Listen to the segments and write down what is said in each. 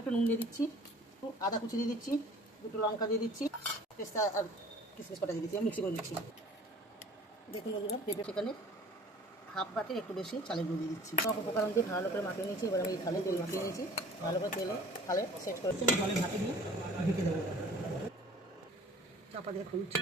একটু নুন দিয়ে দিচ্ছি, একটু আদা কুচি দিয়ে দিচ্ছি, দুটো লঙ্কা দিয়ে দিচ্ছি, পেস্তা আর কিশমিশ কটা দিয়ে দিচ্ছি, আমি মিক্সি করে দিচ্ছি। দেখুন বন্ধুরা, পেঁপে সেখানে হাফ বাটির একটু বেশি চালের গুঁড়ো দিয়ে দিচ্ছি। সব উপকরণ দিয়ে ভালো করে মাখিয়ে নিয়েছি। এবার আমি এই থালে তেল মাখিয়ে নিয়েছি, ভালো করে তেলে থালে সেট করেছি। জলে ঢাকি দিয়ে ঢেকে দেবো, চাপা দিয়ে খুলছি।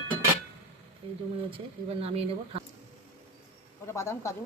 এই জমে রয়েছে, এবার নামিয়ে নেবো। ওটা বাদাম, কাজু,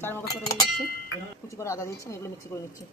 চার মগজ করে দিয়ে দিচ্ছি, কুচি করে আদা দিচ্ছি, এগুলো মিক্সি করে নিচ্ছি।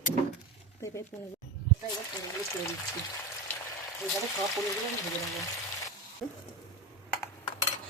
পেঁপে পনিরগুলো এবার পনিরগুলো করে দিচ্ছি। এইভাবে সব পনিরগুলো আমি ভেজে নেবো।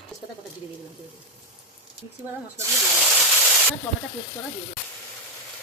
তেজপাতা কোটা জিরে দিয়ে দিলাম, মিক্সি করা মশলাগুলো দিয়ে দিচ্ছি, টমেটো পেস্ট করা দিয়ে দিচ্ছি,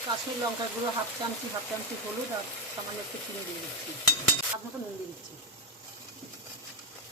কাশ্মীর লঙ্কার গুঁড়ো হাফ চামচি হলুদ আর সামান্য একটু চিনি দিয়ে দিচ্ছি, স্বাদ মতো নুন দিয়ে দিচ্ছি।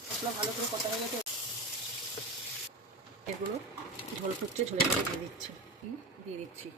মশলা ভালো করে কষা হয়ে গেছে, এগুলো ঝোল ফুটছে, ঝোলের মধ্যে দিয়ে দিচ্ছি।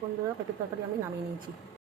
বন্ধুরা, পেঁপের তরকারি আমি নামিয়ে নিয়েছি।